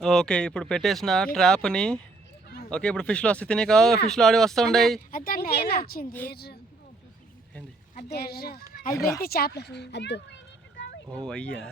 Okay ఇప్పుడు పెట్టేసిన ట్రాప్ని. Okay ఇప్పుడు ఫిష్లు వస్తాయి తినే ఫిష్లు ఆడి వస్తూ ఉండయి. ఓ అయ్యా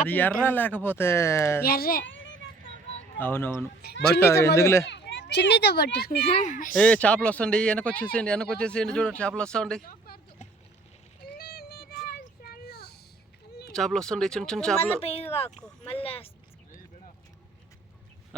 అది ఎర్ర లేకపోతే అవునవును బట్ ఎందుకులే ఏ చేపలు వస్తుంది వెనకొచ్చేసేయండి చూడు చేపలు వస్తా ఉండి చేపలు వస్తుండే చిన్న చిన్న చేపలు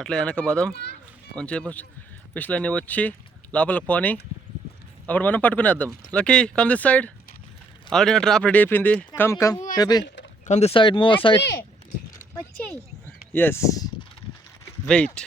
అట్లా వెనక బదం కొంచెంసేపు ఫిష్లన్నీ వచ్చి లోపలికి పోని అప్పుడు మనం పట్టుకునేద్దాం. Lucky come this side. Already నా ట్రాప్ రెడీ అయిపోయింది. Come come baby come this side move side. Yes wait.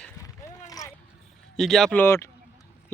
ఈ గ్యాప్లో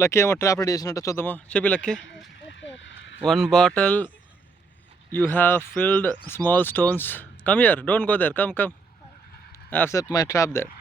లక్కీ ఏమో ట్రాప్ రెడీ చేసినట్టు చూద్దామా. చెప్పి Lucky 1 bottle you have filled small stones. Come here, don't go there, come I have set my trap there.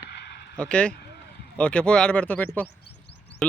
Okay పో ఆడ పెడతా పెట్టుకో.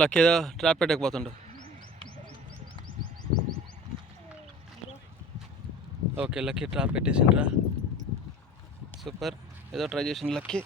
లక్కీ ఏదో ట్రాప్ పెట్టకపోతుండు. ఓకే లక్కీ ట్రాప్ పెట్టేసిండ్రా సూపర్. ఏదో ట్రై చేసిండు లక్కీ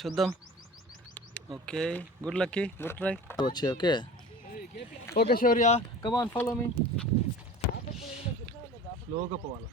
చూద్దాం. Okay good Lucky good try వచ్చి. Okay Shaurya come on follow me. స్లోగా పోవాలి.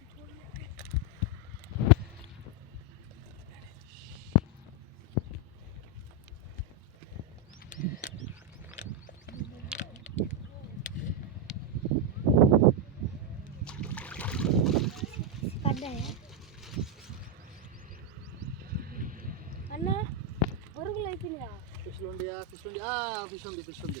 ఫిష్ ఉంది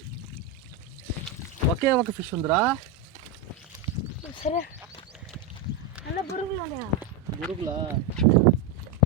ఒకే ఒక ఫిష్ ఉందిరా. సరే అన్న బురుగులా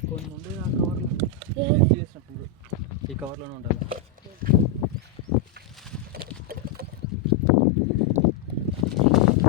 కొన్ని ఉండే ఆ కవర్లో చేసినప్పుడు ఈ కవర్లోనే ఉండాలి.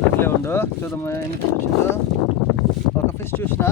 అట్లే ఉండు చూద్దాం ఎన్ని ఫిష్ వచ్చిందో. ఒక ఫిష్ చూసిన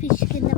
ఫిష్ కింద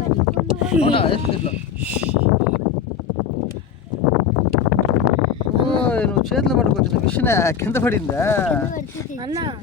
నువ్వు చేతిలో పట్టుకొచ్చిన ఫిష్ కింద పడిందా.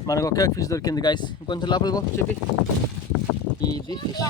మనకు ఒకే ఫిష్ దొరికింది గైస్. కొంచెం లోపల పో చెప్పి. ఇది ఫిష్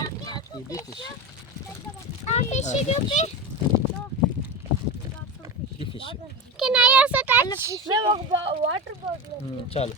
చాలు